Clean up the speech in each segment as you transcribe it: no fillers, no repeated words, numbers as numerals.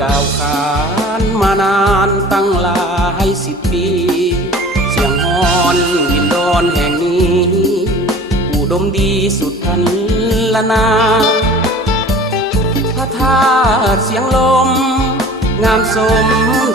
ก้าวขานมานานตั้งหลาย10 ปีเสียงฮอนดินดอนแห่งนี้อุดมดีสุดพันละนาพระธาตุเสียงลมงามสม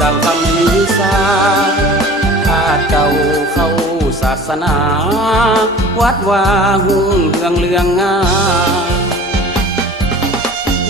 ดังคำลือสาธาตุเก่าเข้าศาสนาวัดว่าหุ่งเรืองเรืองงาม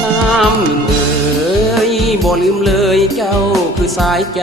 น้ำหนึ่งบ่ลืมเลยเจ้าคือสายใจ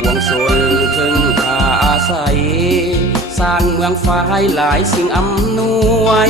ห่วงสนถึงพาอาศัยสร้างเมืองฟ้าให้หลายสิ่งอำนวย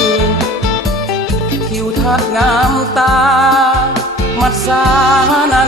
ทิวทัศน์งามตามัดสา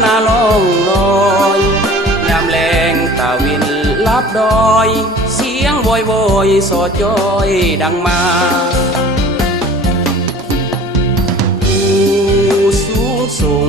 นาล่องลอยยามแรงตาวินลับดอยเสียงบอยสอดจอยดังมาสูงส่ง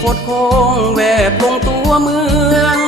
ฟดโค้งแวดวงตัวเมือง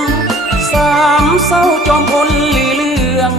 สามเศร้าจอมพลลีเลือง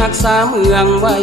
รักษาเมืองไว้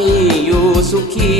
อยู่สุขี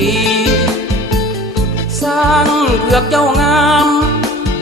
สร้างเผือกเจ้างาม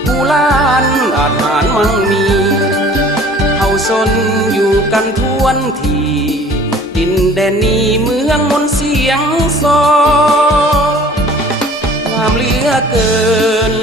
ผู้ล้านอาถรรพ์มั่งมีเฮาสนอยู่กันทวนทีดินแดนนี้เมืองมนเสียงซองามเหลือเกิน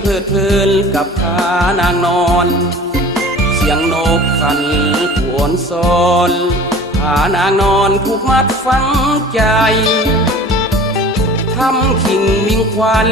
เพลิดเพลินกับขานางนอนเสียงนกขันผวนซอนขานางนอนผูกมัดฝังใจทำขิงมิงควัน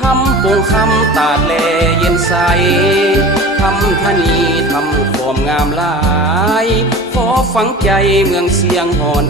ทำโป่งคำตาดแลเย็นใสทำธนีทำฟอมงามหลายขอฝังใจเมืองเสียงหอน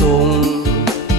ส่ง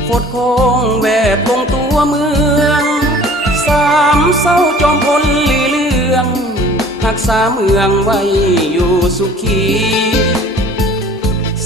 โคดโค้งแวดวงตัวเมืองสามเศร้าจอมพลลีเลืองรักษาเมืองไว้อยู่สุขี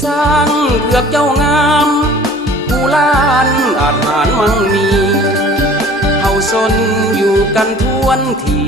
สร้างเผือกเจ้างามผู้ล้านอาถรรพ์มั่งมีเฮาสนอยู่กันทวนที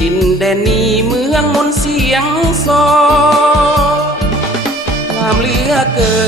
ดินแดนนี้เมืองมนเสียงซองามเหลือเกิ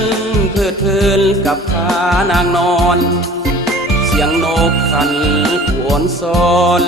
นเพลิดเพลินกับขานางนอนเสียงนกขันผวนซอน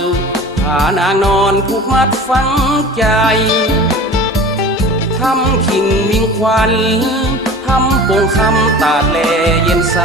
ขานางนอนผูกมัดฝังใจทำขิงมิงควันทำโป่งคำตาดแลเย็นใส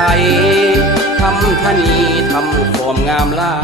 ทำธนีทำฟอมงามหลา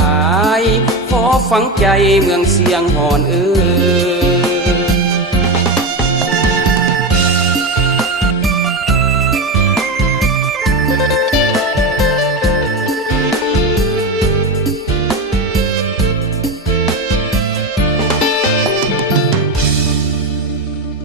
ยขอฝังใจเมืองเสียงหอน